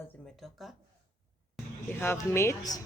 kadhaa zimetoka. We have meat.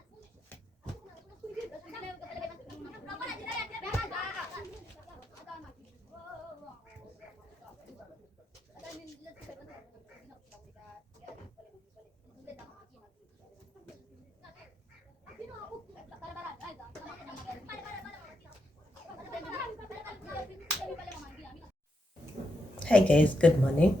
Hi guys, good morning.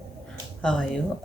How are you?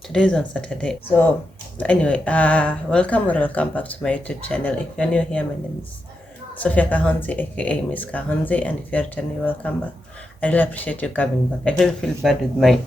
Today is on Saturday. So anyway, welcome back to my YouTube channel. If you're new here, my name is Sophia Kahonzi, aka Miss Kahonzi, and if you're returning, welcome back. I really appreciate you coming back. I really feel bad with my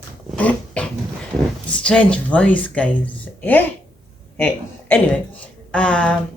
strange voice, guys. Yeah. Hey. Anyway, I'm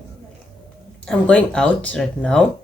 going out right now.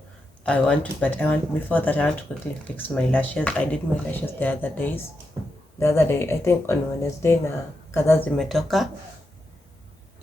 Before that, I want to quickly fix my lashes. I did my lashes the other day, I think on Wednesday, na kadhaa zimetoka.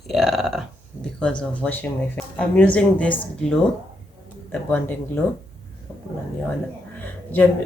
Yeah, because of washing my face. I'm using this glue, the bonding glue.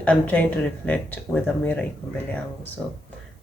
I'm trying to reflect with a mirror iko mbele yangu. So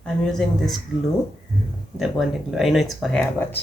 I'm using this glue, the bonding glue. I know it's for hair, but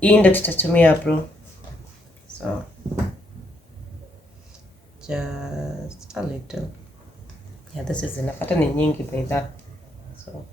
hii ndio tutatumia bro. So just a little. Yeah, this is enough. Hata ni nyingi by that. So,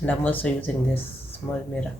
and I'm also using this small mirror.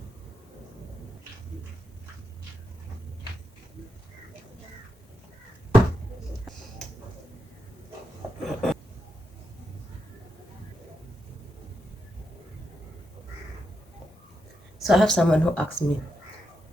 So I have someone who asked me,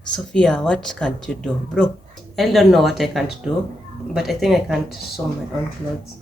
Sophia, what can't you do? Bro, I don't know what I can't do, but I think I can't sew my own clothes.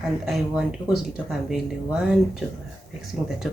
And I want to fixing the two.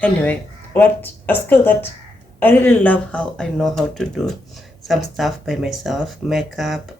Anyway, what a skill that I really love how I know how to do some stuff by myself, makeup,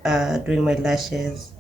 doing my lashes,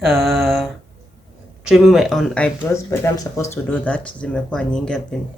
trimming my own eyebrows, but I'm supposed to do that. Zimekuwa nyingi. I've been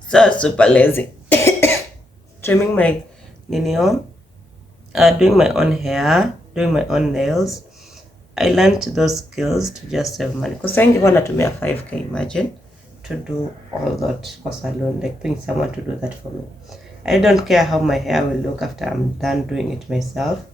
so super lazy. Trimming my doing my own hair, doing my own nails. I learned those skills to just save money. Because I want to make 5K, imagine, to do all that for salon, like paying someone to do that for me. I don't care how my hair will look after I'm done doing it myself.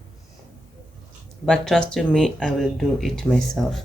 But trust me, I will do it myself.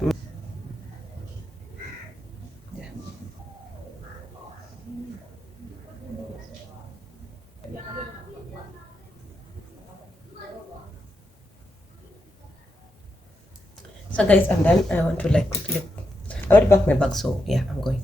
Yeah. So guys, I'm done. I want to quickly, I want to pack my bag, so yeah, I'm going.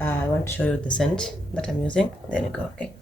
I want to show you the scent that I'm using. There you go, okay.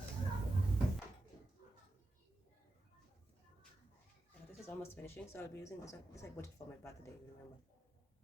This is almost finishing, so I'll be using this one. This I bought it for my birthday, remember?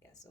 Yeah, so,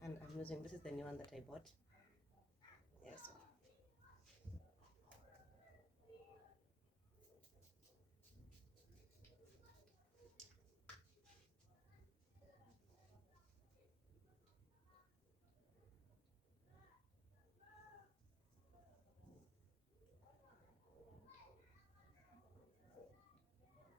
and I'm using, this is the new one that I bought. Yeah, so.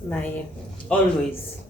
My always.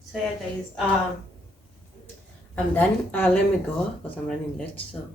So yeah guys, I'm done. Let me go because I'm running late. So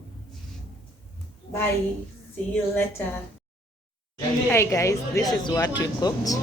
bye. See you later. Hi guys, this is what we cooked.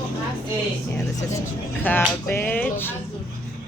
Yeah, this is cabbage.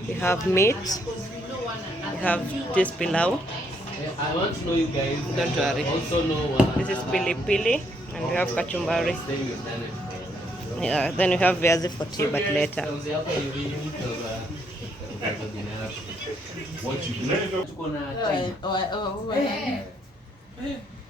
We have meat. We have this pilau. I want to know you guys. Don't worry. Also know this is pili pili, and we have kachumbari. Yeah, then we have viazi for tea, but later.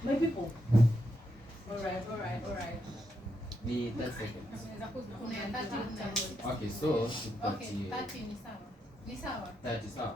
My people. All right. Ni 10 seconds. Okay, so okay, 30 ni sawa. Ni sawa. 30 sawa.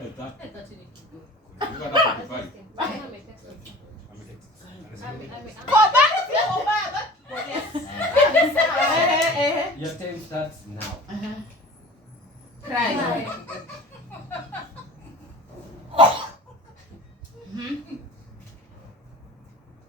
30 ni kidogo. Your time starts now. Cry.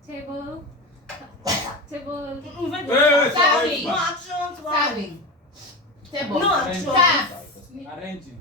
Table. Table. Serving. No actions. Serving. Table. No actions. Arranging.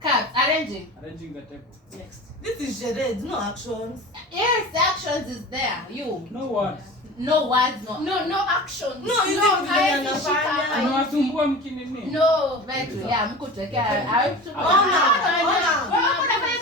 Cards. Arranging. Arranging the table. Next. This is charades. No actions. Yes, the actions is there. You. No words. No words. No actions. No, you no, didn't I do think she that. can. Unawasumbua mkinini. No, Betu. Yeah, mkutuwekea. Unafanya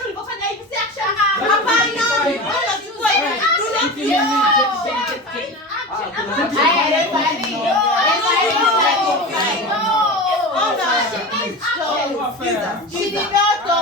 tulivyofanya hivi si action. Hapana.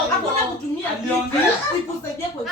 Hakuna kutumia Aliongea. ikusaidie kwa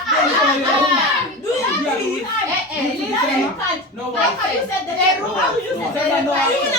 No words.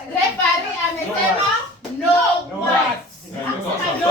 Referee amesema no words. No.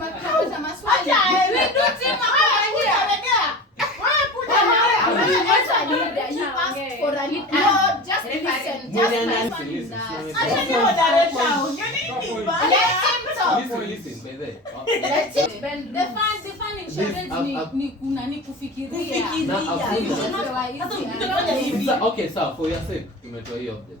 Okay, so for your sake, tumetoa hiyo object.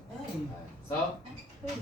So,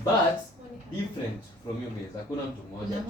but different from you guys. Hakuna mtu mmoja.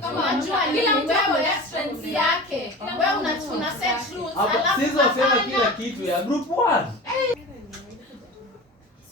Kama unajua kila mtu ana strength yake. Wewe una set rules. Sisi wasema kila kitu ya group 1.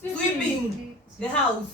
Sweeping the house.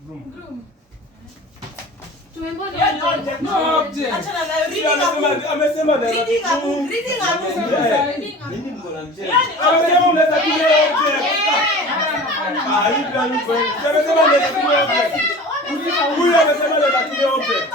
Broom. No object. Achana na reading a book. Amesema Reading a book. Reading a book. Nini mko na mchezo? Amesema unaweza tumia object. Hivi amesema unaweza tumia object. Huyu amesema unaweza tumia object.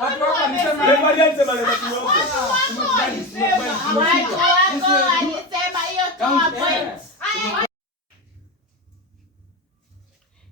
Watu wako alisema referee alisema unaweza tumia object. Alisema hiyo toa point.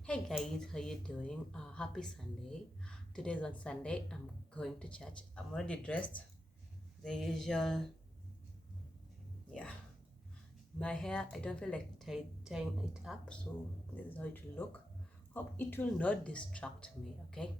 Hey guys, how you doing? Happy Sunday. Today's on Sunday. I'm going to church. I'm already dressed. The usual. Yeah. My hair, I don't feel like tying it up, so this is how it will look. Hope it will not distract me, okay?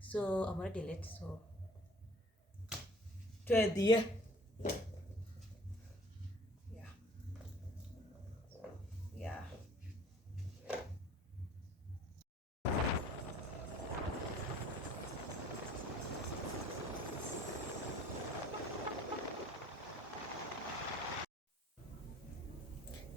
So I'm already late, so 20. Yeah.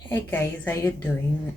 Hey guys, how you doing?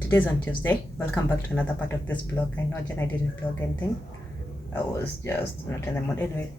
Today's on Tuesday. Welcome back to another part of this vlog. I know Jen, I didn't vlog anything. I was just not in the mood anyway.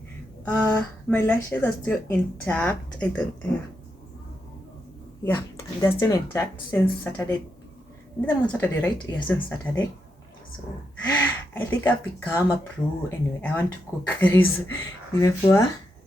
My lashes are still intact. I don't. Yeah, they're still intact since Saturday. Did them on Saturday, right? Yeah, since Saturday. So I think I've become a pro. Anyway, I want to cook, guys.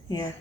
Yeah.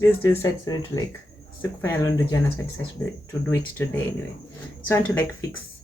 Just decided to like. Kufanya laundry jana, so I decided to do it today anyway. So I want to like fix.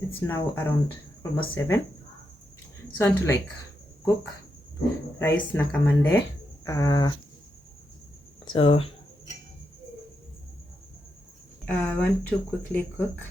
It's now around almost 7. So I want to like cook rice na kamande. So I want to quickly cook,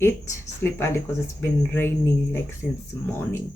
eat, sleep early because it's been raining like since morning.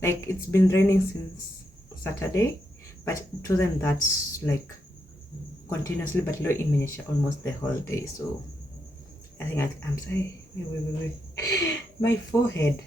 Like it's been raining since Saturday, but it wasn't that like continuously, but low imenyesha almost the whole day. So I think I'm sorry. Wait. my forehead.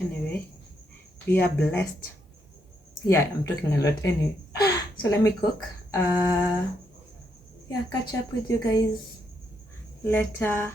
Anyway, we are blessed. Yeah, I'm talking a lot anyway. So let me cook. Yeah, catch up with you guys later.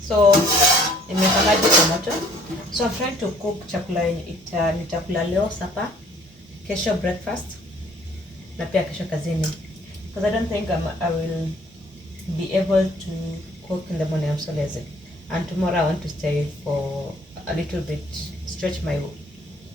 So imepakaji tomato. So I'm trying to cook chakula nitakula leo supper, kesho breakfast, na pia kesho kazini. Because I don't think I will be able to cook in the morning. I'm so lazy. And tomorrow I want to stay for a little bit, stretch my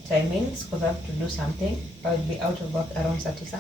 timings because I have to do something. I'll be out of work around Satisa.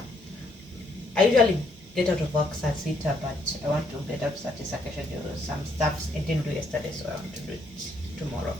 I usually get out of work Satita, but I want to get out Satisa kesho do some stuff I didn't do yesterday, so I want to do it tomorrow.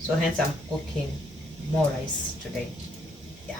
So hence I'm cooking more rice today. Yeah.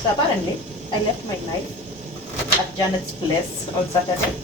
So apparently I left my knife at Janet's place on Saturday.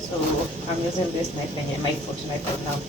So I'm using this knife and my foot knife now.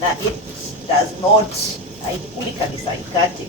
Now it does not, haikuli kabisa, haikati.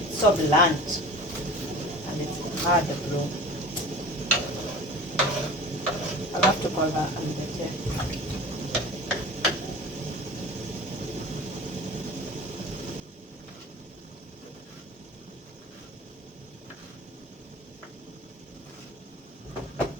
It's so blunt and it's hard bro. I'll have to call her and get it.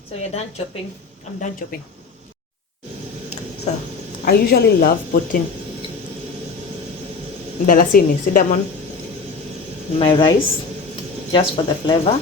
So you're done chopping? I'm done chopping. So I usually love putting dalasini, cinnamon in my rice just for the flavor.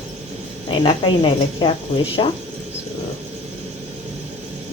Na inakaa inaelekea kuisha. So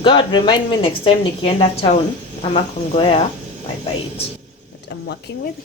God remind me next time nikienda town ama Kongowea I buy it. But I'm working with.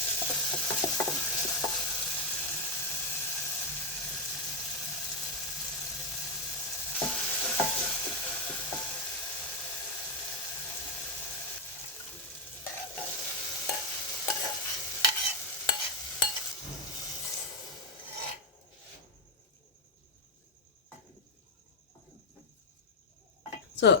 So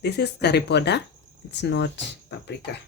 this is curry powder. It's not paprika.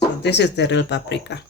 So this is the real paprika.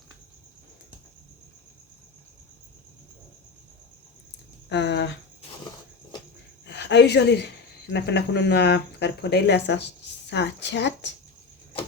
I usually napenda kununua curry powder ile sachet.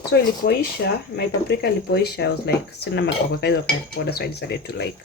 So ilipoisha, my paprika ilipoisha, I was like, sina makopa hizo curry powder, so I decided to like,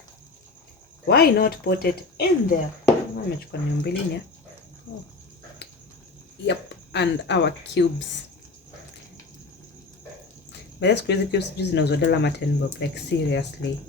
why not put it in there? Nimechukua mbili ni. Oh. Yep, and our cubes. But that's crazy cubes zinauzwa $10 10 bob. Like seriously,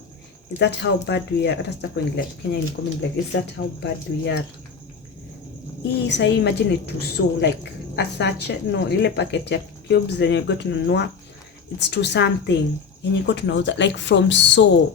is that how bad we are? Hata sitako English Kenya in comment like, is that how bad we are? Hii sasa imagine it to so like a sachet, no, ile packet ya cubes zenye go tununua, it's to something yenye go tunauza like from so,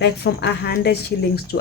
like from 100 shillings to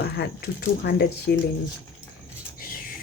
200 shillings.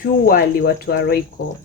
Surely watu wa Royco,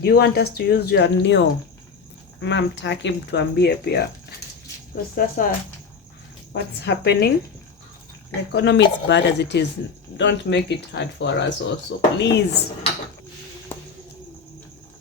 do you want us to use your neo? Mama mtaki mtuambie pia. So sasa what's happening? The economy is bad as it is. Don't make it hard for us also, please.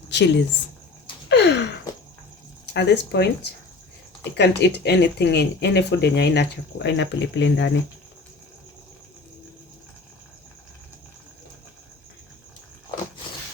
Chilies. At this point, I can't eat anything, any food yenye haina pilipili ndani.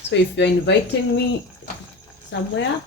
So if you're inviting me somewhere,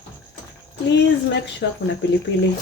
please make sure kuna pilipili.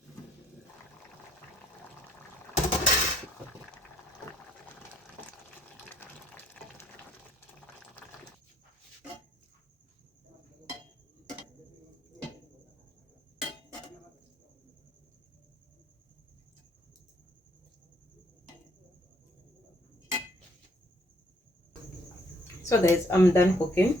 So guys, I'm done cooking,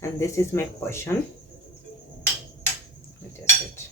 and this is my portion. Let me test it.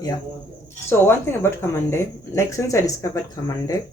Yeah. So one thing about Kamande, like since I discovered Kamande,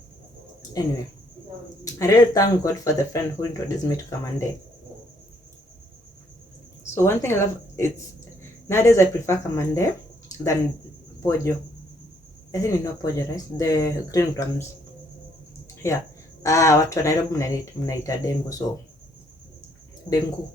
anyway, I really thank God for the friend who introduced me to Kamande. So one thing I love, it's nowadays I prefer Kamande than Pojo. I think you know Pojo, right? The green drums. Yeah. Watu wa Nairobi mnaita dengu, so dengu.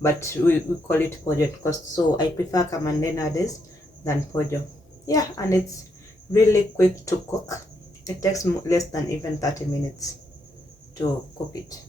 But we call it Pojo because so I prefer Kamande nowadays than Pojo. Yeah, and it's really quick to cook. It takes less than even 30 minutes to cook it.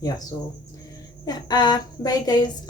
Yeah, so yeah, bye guys.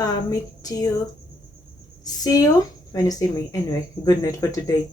See you when you see me. Anyway, good night for today.